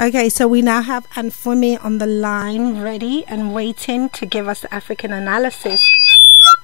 Okay, so we now have Anfumi on the line, ready and waiting to give us the African analysis.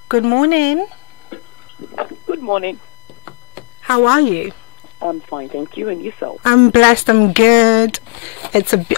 Good morning. Good morning. How are you? I'm fine, thank you. And yourself? I'm blessed. I'm good.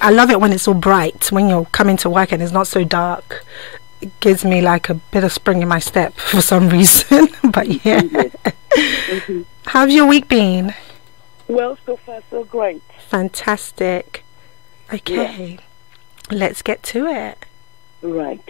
I love it when it's all bright. When you're coming to work and it's not so dark, it gives me like a bit of spring in my step for some reason. But yeah. Mm-hmm. How's your week been? Well, so far so great. Fantastic. Okay, Let's get to it. Right.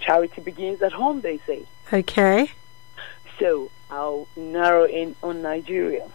Charity begins at home, they say. Okay. So I'll narrow in on Nigeria.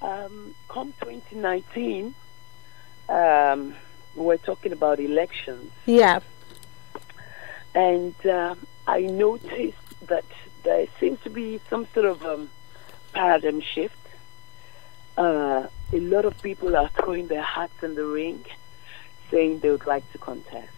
Come 2019, we're talking about elections. Yeah. And I noticed that there seems to be some sort of paradigm shift. A lot of people are throwing their hats in the ring, saying they would like to contest.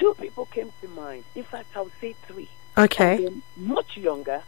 Two people came to mind. In fact, I would say three. Okay. They're much younger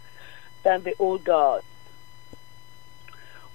than the old guard.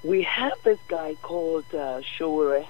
We have this guy called Showore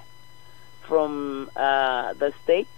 from the States.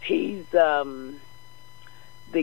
He's the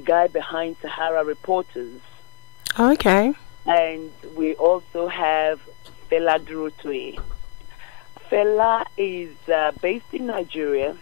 guy behind Sahara Reporters. Okay. And we also have Elade. Fela is based in Nigeria,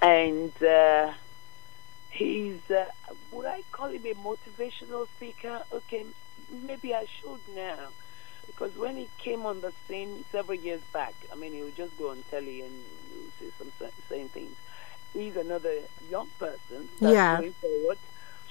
and he's, would I call him a motivational speaker? Okay, maybe I should now, because when he came on the scene several years back, I mean, he would just go on telly and say some same things. He's another young person that's going forward.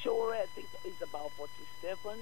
Showore, I think, is about 47.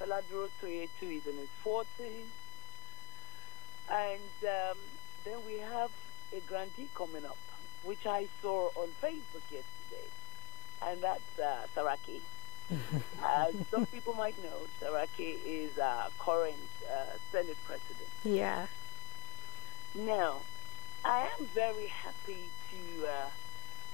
Fela too is in his 40s. And then we have a grandee coming up, which I saw on Facebook yesterday, and that's Saraki. Some people might know Saraki is current Senate president. Yeah. Now, I am very happy to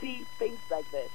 see things like this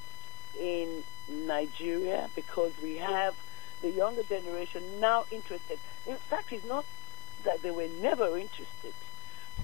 in Nigeria, because we have the younger generation now interested. In fact, it's not that they were never interested,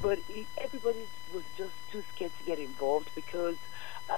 but everybody was just too scared to get involved, because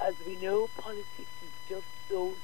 as we know, politics is just so,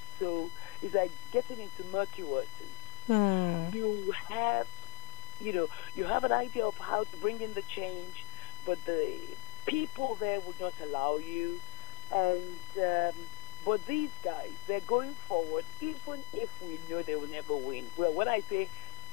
it's like getting into murky waters. You have an idea of how to bring in the change, but the people there would not allow you. And but these guys, they're going forward, even if we know they will never win. Well, when I say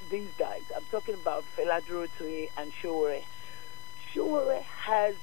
these guys, I'm talking about Fela and Showore. Showore has,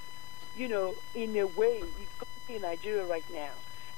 in a way, he's currently in Nigeria right now,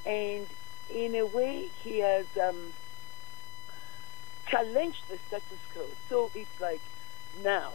and in a way, he has challenged the status quo. So it's like, now,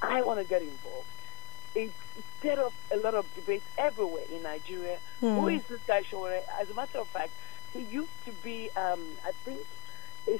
I want to get involved. Instead of a lot of debates everywhere in Nigeria, who is this guy Showore? As a matter of fact, he used to be, I think, a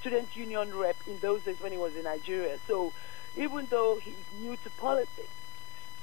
student union rep in those days when he was in Nigeria. So even though he's new to politics,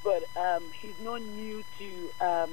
but he's not new to, I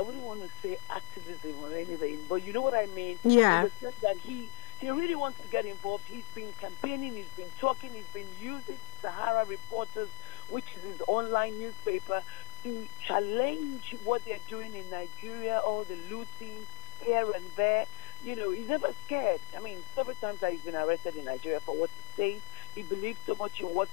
wouldn't want to say activism or anything, but you know what I mean? Yeah. In the sense that he really wants to get involved. He's been campaigning, he's been talking, he's been using Sahara Reporters, which is his online newspaper, to challenge what they're doing in Nigeria, all the looting here and there. He's never scared. I mean, several times that he's been arrested in Nigeria for what he says. He believes so much in what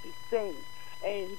he's saying. And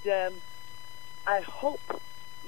I hope,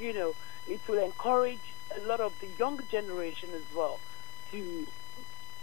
it will encourage a lot of the younger generation as well to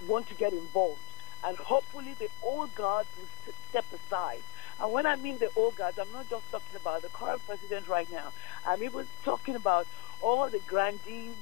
want to get involved. And hopefully the old guards will step aside. And when I mean the old guards, I'm not just talking about the current president right now. I'm even talking about all the grandees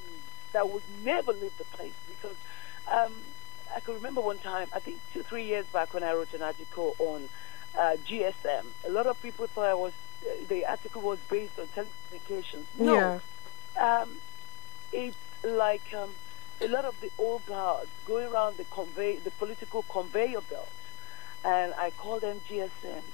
that would never leave the place. Because I can remember one time, I think 2-3 years back, when I wrote an article on GSM, a lot of people thought the article was based on telecommunications. No. Yeah. It's like a lot of the old guards going around the political conveyor belt, and I call them GSMs.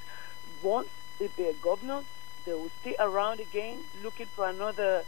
Once, if they're governors, they will stay around again, looking for another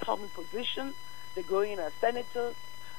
permanent position. They go in as senators,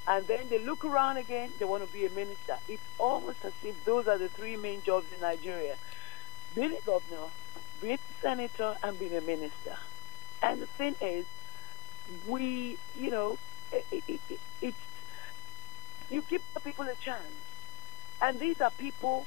And then they look around again, they want to be a minister. It's almost as if those are the three main jobs in Nigeria: being a governor, being a senator, and being a minister. And the thing is, we, it's, you give the people a chance. And these are people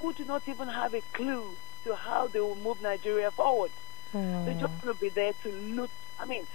who do not even have a clue to how they will move Nigeria forward. They're just going to be there to loot. I mean,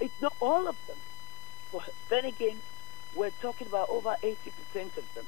it's not all of them. But then again, we're talking about over 80% of them.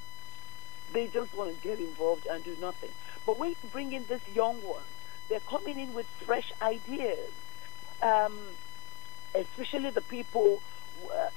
They just want to get involved and do nothing. But when you bring in this young ones, they're coming in with fresh ideas. Especially the people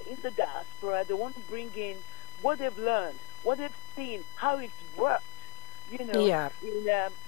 in the diaspora, they want to bring in what they've learned, what they've seen, how it's worked, in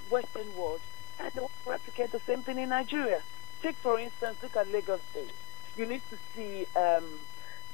Western world. And they want to replicate the same thing in Nigeria. Take, for instance, look at Lagos State. You need to see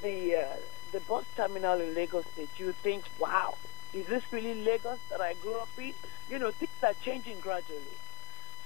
the bus terminal in Lagos State. You think, wow, is this really Lagos that I grew up in? Things are changing gradually.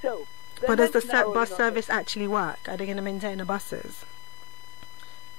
So, but does the bus service actually work? Are they going to maintain the buses?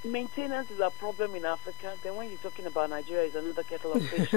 Maintenance is a problem in Africa. Then when you're talking about Nigeria, is another kettle of fish.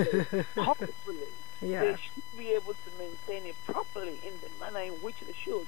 So hopefully, they should be able to maintain it properly in the manner in which they should.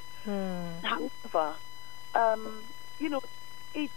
However, it's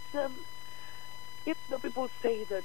if the people say that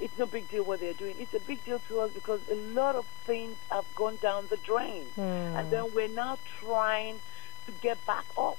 it's no big deal what they're doing, it's a big deal to us because a lot of things have gone down the drain, and then we're now trying to get back up.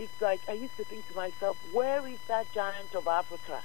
It's like I used to think to myself, where is that giant of Africa?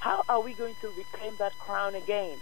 How are we going to reclaim that crown again?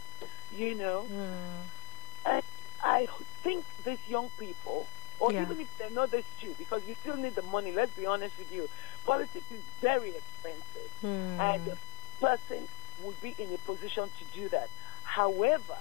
And I think these young people, or even if they're not this few, because you still need the money, let's be honest with you, politics is very expensive, and the person would be in a position to do that. However,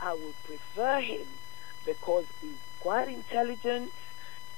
I would prefer him because he's quite intelligent.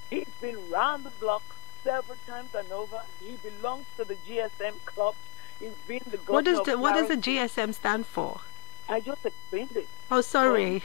He's been round the block several times and over. He belongs to the GSM club. He's been the governor. What does the GSM stand for? I just explained it. Oh, sorry.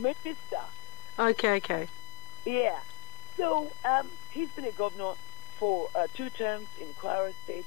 Minister. Okay. Yeah. So he's been a governor for 2 terms in Kwara State.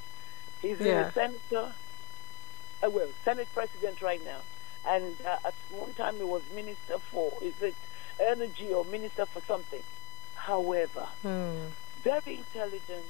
He's been a senator. Senate president right now. And at one time he was minister for, energy or minister for something. However, very intelligent,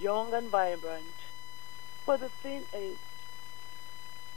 young and vibrant. But the thing is,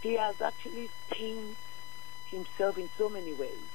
he has actually stained himself in so many ways.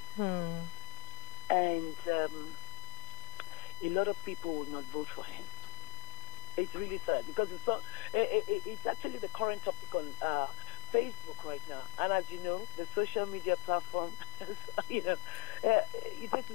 And a lot of people will not vote for him. It's really sad because it's actually the current topic on Facebook right now. And as you know, the social media platform, this is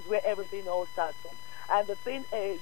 where everything all starts from. And the thing is,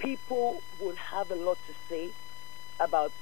people will have a lot to say about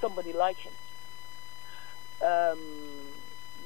somebody like him.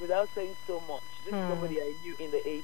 Without saying so much, this is somebody I knew in the 80s.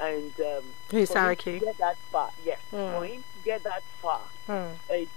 And who's for him Saraki? to get that far, yes. For him to get that far, it's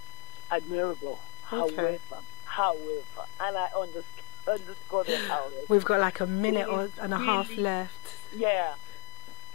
admirable. Okay. However, and I underscore the however. We've got like a minute and a half left. Yeah.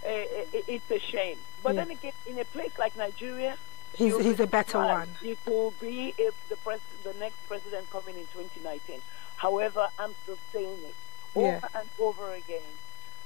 It's a shame. But then again, in a place like Nigeria, he's a better one. It will be if the next president coming in 2019. However, I'm still saying it over and over again.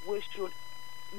We should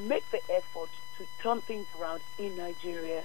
make the effort to turn things around in Nigeria.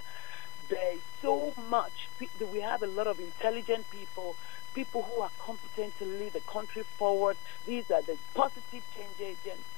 There's so much. We have a lot of intelligent people who are competent to lead the country forward. These are the positive change agents.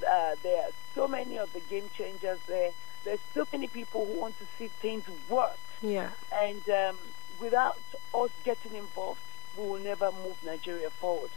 There are so many of the game changers there. There's so many people who want to see things work. Yeah. And without us getting involved, we will never move Nigeria forward.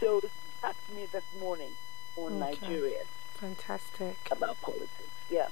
So that's me this morning on Nigeria. Fantastic. About politics, yeah.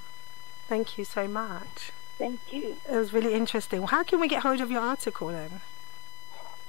Thank you so much. Thank you. It was really interesting. How can we get hold of your article then?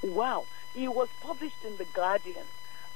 Wow. It was published in The Guardian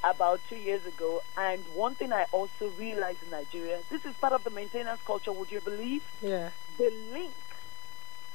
about 2 years ago. And one thing I also realized in Nigeria, this is part of the maintenance culture, would you believe? Yeah. The link,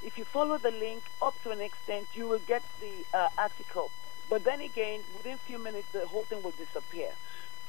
if you follow the link up to an extent, you will get the article. But then again, within a few minutes, the whole thing will disappear.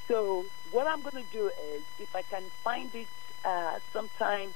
So what I'm going to do is, if I can find it sometime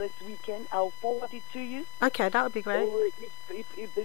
this weekend, I'll forward it to you. Okay, that would be great. Or if the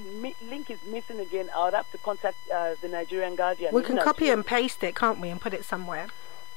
link is missing again, I would have to contact the Nigerian Guardian. We can copy and paste it, can't we, and put it somewhere?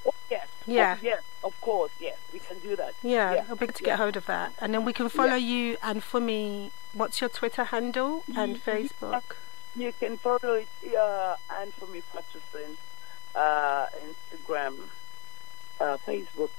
Oh, yes. Yeah. Oh, yes, of course, yes. We can do that. Yeah, it'll be good to get hold of that. And then we can follow you, and for me, what's your Twitter handle and Facebook? You can follow it, and for me, Patterson, Instagram, Facebook,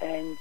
and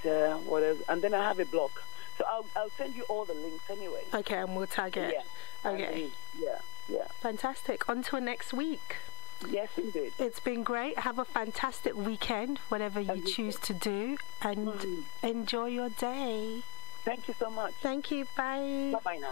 what else? And then I have a blog. So I'll send you all the links anyway. Okay, and we'll tag it. Yeah. Okay. Yeah. Fantastic. On to next week. Yes, indeed. It's been great. Have a fantastic weekend, whatever you choose to do, and enjoy your day. Thank you so much. Thank you. Bye. Bye-bye now.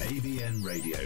ABN Radio,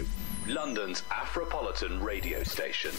London's Afropolitan radio station.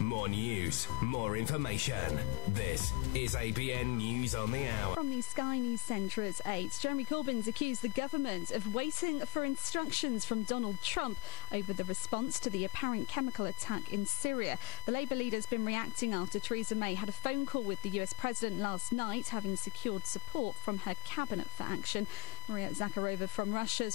More news, more information. This is ABN News on the Hour. From the Sky News Centre at 8, Jeremy Corbyn's accused the government of waiting for instructions from Donald Trump over the response to the apparent chemical attack in Syria. The Labour leader's been reacting after Theresa May had a phone call with the US President last night, having secured support from her cabinet for action. Maria Zakharova from Russia's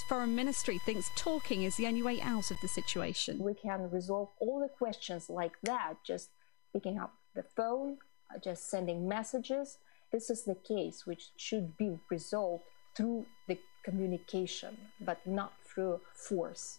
Foreign Ministry thinks talking is the only way out of the situation. We can resolve all the questions like that, just picking up the phone, just sending messages. This is the case which should be resolved through the communication, but not through force.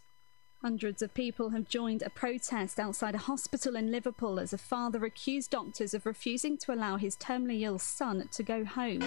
Hundreds of people have joined a protest outside a hospital in Liverpool as a father accused doctors of refusing to allow his terminally ill son to go home.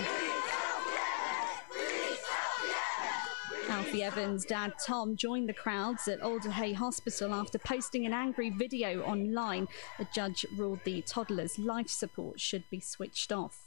Alfie Evans' dad Tom joined the crowds at Alderhay Hospital after posting an angry video online. A judge ruled the toddler's life support should be switched off.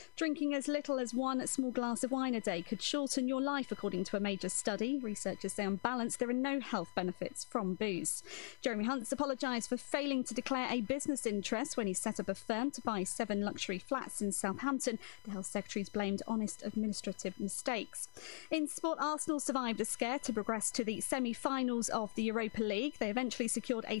Drinking as little as one small glass of wine a day could shorten your life, according to a major study. Researchers say on balance there are no health benefits from booze. Jeremy Hunt's apologised for failing to declare a business interest when he set up a firm to buy 7 luxury flats in Southampton. The Health Secretary's blamed honest administrative mistakes. In sport, Arsenal survived a scare to progress to the semi-finals of the Europa League. They eventually secured a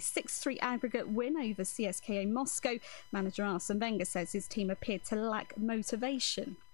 6-3 aggregate win over CSKA Moscow. Manager Arsene Wenger says his team appeared to lack motivation.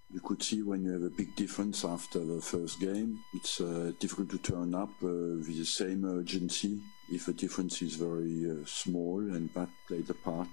You could see when you have a big difference after the first game, it's difficult to turn up with the same urgency if the difference is very small, and that played a part.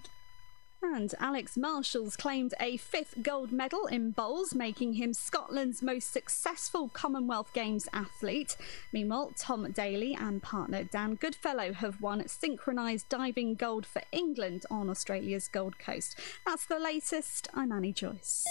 And Alex Marshall's claimed a 5th gold medal in bowls, making him Scotland's most successful Commonwealth Games athlete. Meanwhile, Tom Daly and partner Dan Goodfellow have won synchronised diving gold for England on Australia's Gold Coast. That's the latest. I'm Annie Joyce.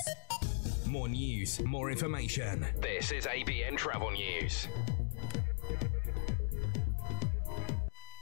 More news, more information. This is ABN Travel News.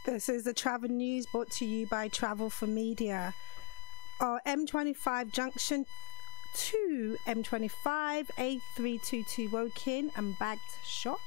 This is the travel news brought to you by Travel for Media. M25 junction to M25 A322 Woking and bagged shot.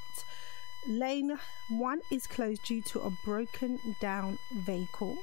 Lane 1 is closed due to a broken down vehicle.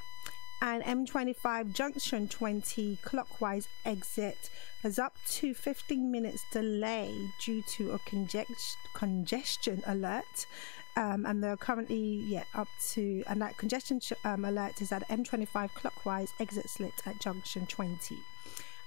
And M25 junction 20 clockwise exit is up to 15 minutes delay due to a congestion alert. And they're currently up to, and that congestion alert is at M25 clockwise exit slit at junction 20.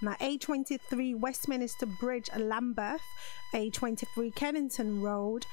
Now A23 Westminster Bridge Lambeth, A23 Kennington Road,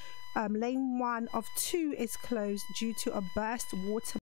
lane 1 of 2 is closed due to a burst water